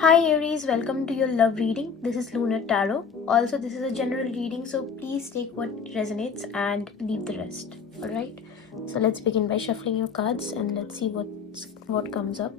Hi Aries, welcome to your love reading. This is Lunar Tarot. Also, this is a general reading, so please take what resonates and leave the rest. Alright? So let's begin by shuffling your cards and let's see what comes up.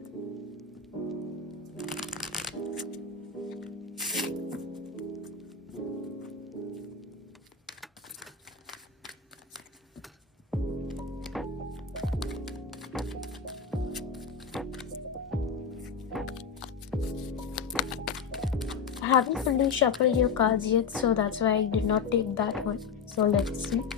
I haven't fully shuffled your cards yet, so that's why I did not take that one. So let's see.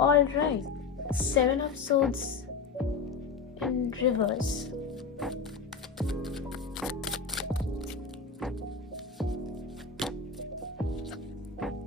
Alright. Seven of Swords in reverse.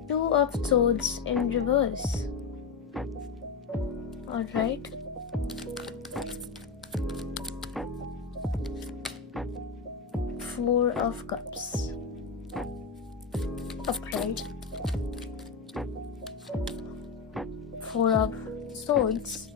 Two of Swords in reverse. Alright. Four of Cups. Upright. Four of Swords.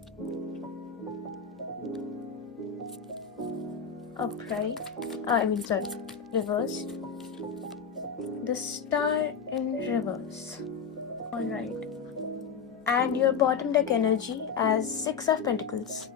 Upright. Reversed. The Star in reverse. Alright. And your bottom deck energy as Six of Pentacles.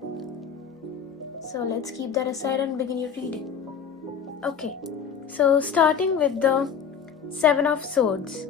So let's keep that aside and begin your reading. Okay, so starting with the Seven of Swords.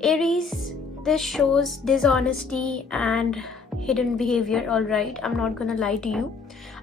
Aries, this shows dishonesty and hidden behavior. Alright, I'm not gonna lie to you.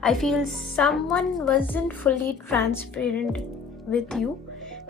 I feel someone wasn't fully transparent with you.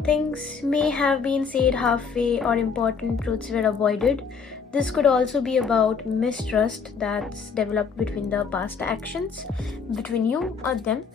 Things may have been said halfway or important truths were avoided. This could also be about mistrust that's developed between the past actions between you or them.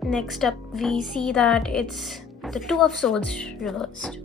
Next up, we see that it's the Two of Swords reversed.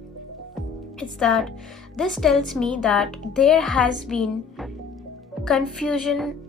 It's that this tells me that there has been confusion,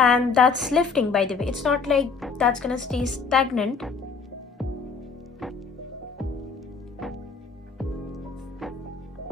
and that's lifting, by the way. It's not like that's gonna stay stagnant.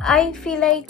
I feel like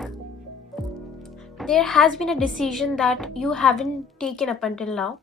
there has been a decision that you haven't taken up until now.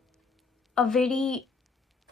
A very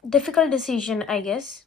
difficult decision, I guess.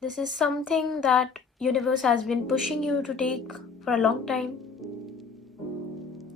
This is something that universe has been pushing you to take for a long time.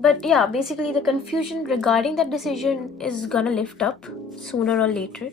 But yeah, basically the confusion regarding that decision is gonna lift up sooner or later.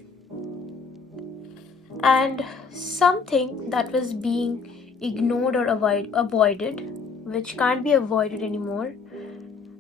And something that was being ignored or avoided, which can't be avoided anymore.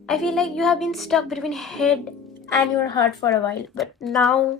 I feel like you have been stuck between head and your heart for a while, but now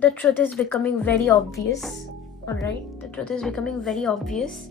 the truth is becoming very obvious. Alright, the truth is becoming very obvious.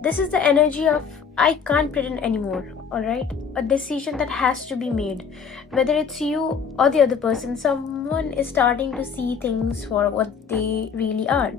This is the energy of I can't pretend anymore. Alright, a decision that has to be made. Whether it's you or the other person, someone is starting to see things for what they really are,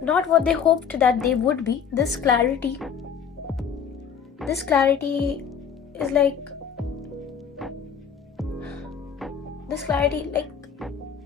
not what they hoped that they would be. This clarity is like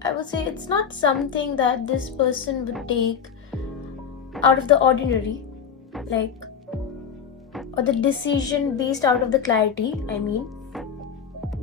I would say it's not something that this person would take out of the ordinary, or the decision based out of the clarity. I mean,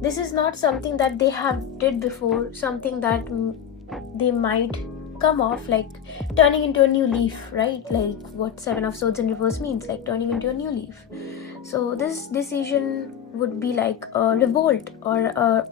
this is not something that they have did before, something that they might come off, like turning into a new leaf, right? Like what Seven of Swords in reverse means, like turning into a new leaf. So this decision would be like a revolt or a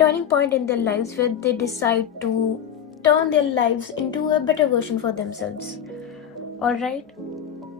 turning point in their lives where they decide to turn their lives into a better version for themselves. Alright?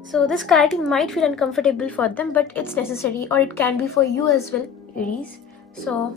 So this clarity might feel uncomfortable for them, but it's necessary, or it can be for you as well, Aries. So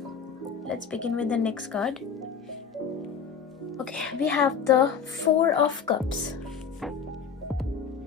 let's begin with the next card. Okay, we have the Four of Cups.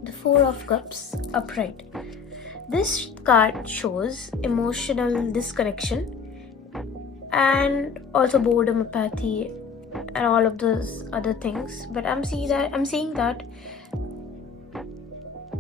The Four of Cups upright. This card shows emotional disconnection and also boredom, apathy, and all of those other things. But I'm seeing that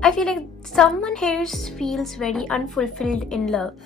I feel like someone here feels very unfulfilled in love.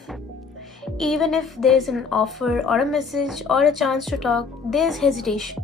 Even if there's an offer or a message or a chance to talk, there's hesitation.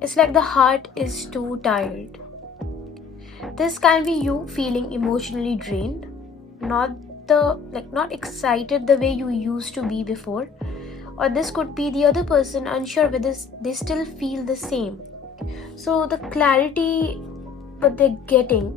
It's like the heart is too tired. This can be you feeling emotionally drained, not not excited the way you used to be before. Or this could be the other person unsure whether they still feel the same. So the clarity what they're getting,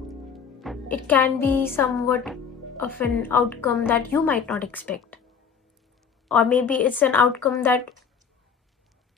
it can be somewhat of an outcome that you might not expect. Or maybe it's an outcome that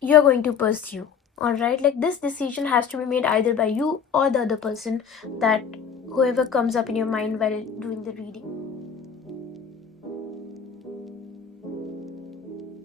you're going to pursue. Alright, like this decision has to be made either by you or the other person, that whoever comes up in your mind while doing the reading.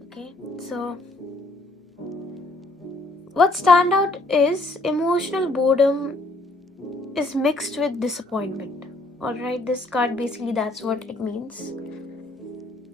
Okay, so what stand out is emotional boredom is mixed with disappointment. Alright, this card basically that's what it means.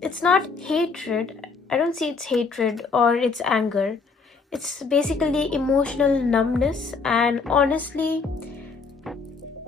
It's not hatred. I don't see it's hatred or it's anger. It's basically emotional numbness, and honestly,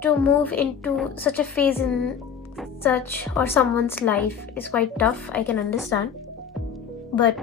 to move into such a phase in such or someone's life is quite tough. I can understand. But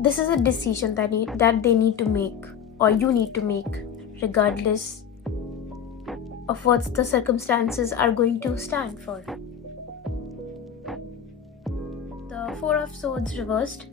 this is a decision that they need to make, or you need to make, regardless of what the circumstances are going to stand for. The Four of Swords reversed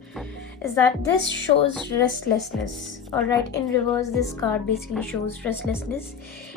is that this shows restlessness. Alright, in reverse, this card basically shows restlessness.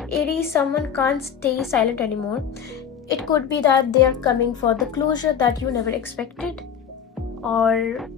Aries, someone can't stay silent anymore. It could be that they are coming for the closure that you never expected, or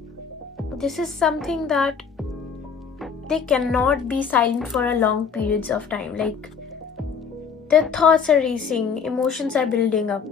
this is something that they cannot be silent for a long periods of time. Like their thoughts are racing, emotions are building up,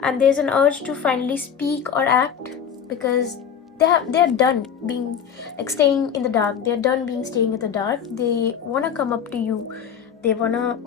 and there's an urge to finally speak or act, because they're done being like staying in the dark. They're done being staying in the dark. They want to come up to you. They want to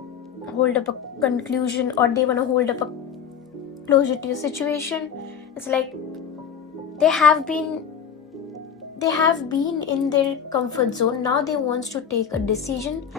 hold up a conclusion, or they want to hold up a closure to your situation. It's like they have been in their comfort zone. Now they want to take a decision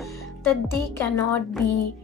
that they cannot be,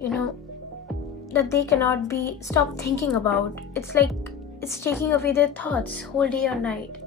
that they cannot be stopped thinking about. It's like it's taking away their thoughts whole day and night.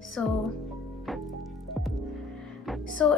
So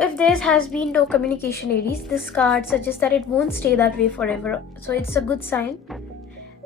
if there has been no communication, Aries, this card suggests that it won't stay that way forever. So it's a good sign.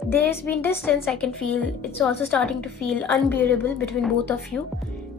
There's been distance, I can feel. It's also starting to feel unbearable between both of you.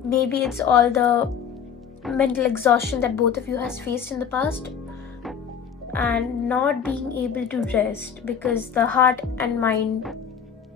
Maybe it's all the mental exhaustion that both of you has faced in the past, and not being able to rest because the heart and mind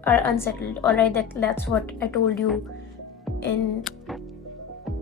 are unsettled. Alright, that's what I told you in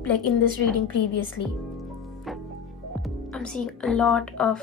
this reading previously. I'm seeing a lot of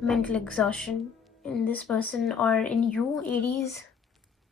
mental exhaustion in this person or in you, Aries.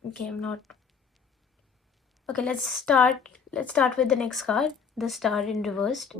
Okay, let's start with the next card, the Star in reversed.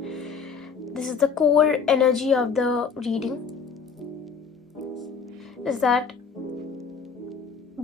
This is the core energy of the reading, is that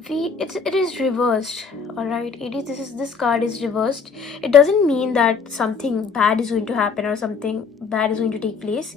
it is reversed. Alright, this card is reversed. It doesn't mean that something bad is going to happen or something bad is going to take place.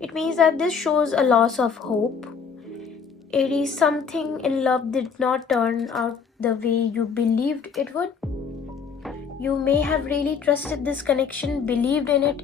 It means that this shows a loss of hope. Aries, something in love did not turn out the way you believed it would. You may have really trusted this connection, believed in it,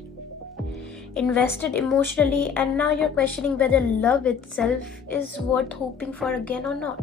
invested emotionally, and now you're questioning whether love itself is worth hoping for again or not.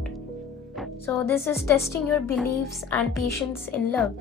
So this is testing your beliefs and patience in love.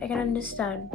I can understand.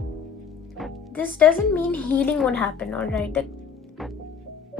This doesn't mean healing won't happen, alright?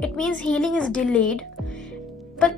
It means healing is delayed. But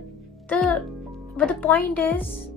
the point is,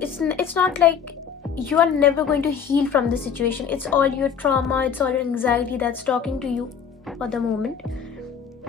it's not like you are never going to heal from the situation. It's all your trauma, it's all your anxiety that's talking to you for the moment.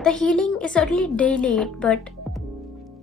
The healing is certainly delayed, but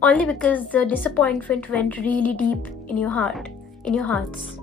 only because the disappointment went really deep in your hearts.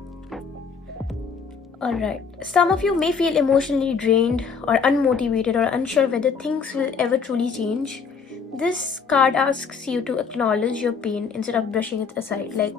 Alright, some of you may feel emotionally drained or unmotivated or unsure whether things will ever truly change. This card asks you to acknowledge your pain instead of brushing it aside. Like,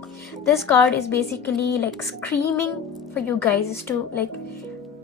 this card is basically like screaming for you guys is to, like,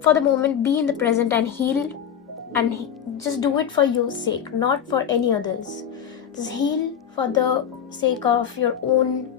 for the moment, be in the present and heal, and just do it for your sake, not for any others. Just heal for the sake of your own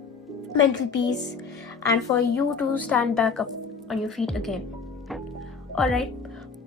mental peace and for you to stand back up on your feet again. Alright,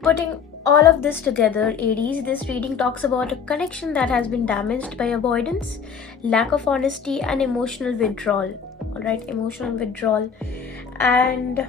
putting all of this together, Aries, this reading talks about a connection that has been damaged by avoidance, lack of honesty, and emotional withdrawal. All right, emotional withdrawal, and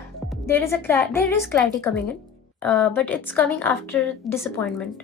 there is clarity coming in, but it's coming after disappointment.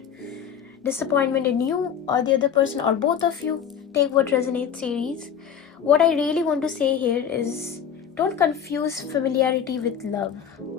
Disappointment in you or the other person or both of you. Take what resonates, Aries. What I really want to say here is, don't confuse familiarity with love.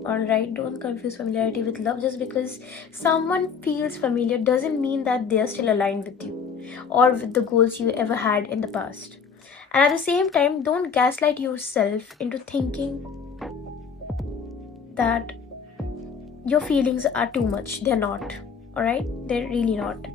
Alright, don't confuse familiarity with love. Just because someone feels familiar doesn't mean that they're still aligned with you or with the goals you ever had in the past. And at the same time, don't gaslight yourself into thinking that your feelings are too much. They're not. Alright, they're really not.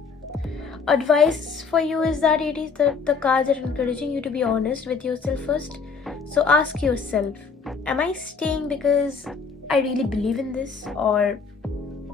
Advice for you is that it is the cards are encouraging you to be honest with yourself first. So ask yourself, am I staying because I really believe in this, or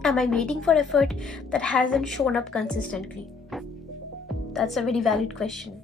am I waiting for effort that hasn't shown up consistently? That's a very valid question.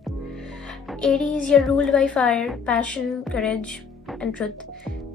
Aries, you're ruled by fire, passion, courage, and truth.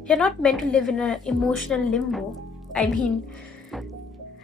You're not meant to live in an emotional limbo. I mean,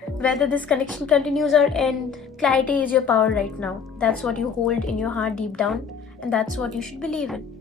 whether this connection continues or end, clarity is your power right now. That's what you hold in your heart deep down, and that's what you should believe in.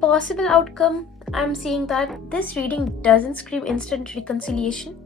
Possible outcome, I'm seeing that this reading doesn't scream instant reconciliation.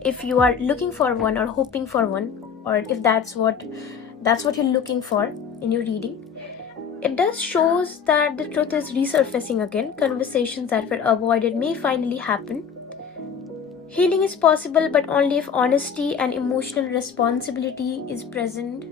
If you are looking for one or hoping for one, or if that's what you're looking for in your reading, it does shows that the truth is resurfacing again. Conversations that were avoided may finally happen. Healing is possible, but only if honesty and emotional responsibility is present.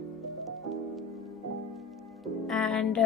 And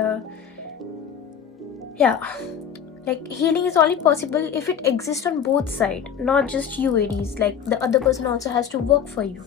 healing is only possible if it exists on both sides, not just you, Aries. Like, the other person also has to work for you.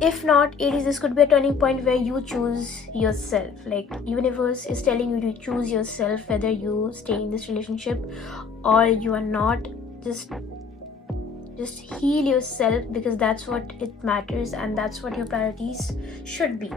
If not, Aries, this could be a turning point where you choose yourself. Like, universe is telling you to choose yourself, whether you stay in this relationship or you are not. Just heal yourself, because that's what it matters and that's what your priorities should be.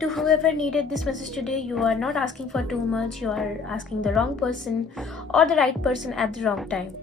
To whoever needed this message today, you are not asking for too much. You are asking the wrong person or the right person at the wrong time.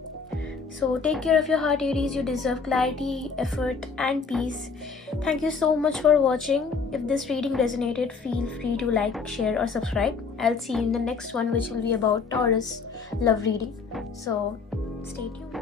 So take care of your heart, Aries. You deserve clarity, effort, and peace. Thank you so much for watching. If this reading resonated, feel free to like, share, or subscribe. I'll see you in the next one, which will be about Taurus love reading. So stay tuned.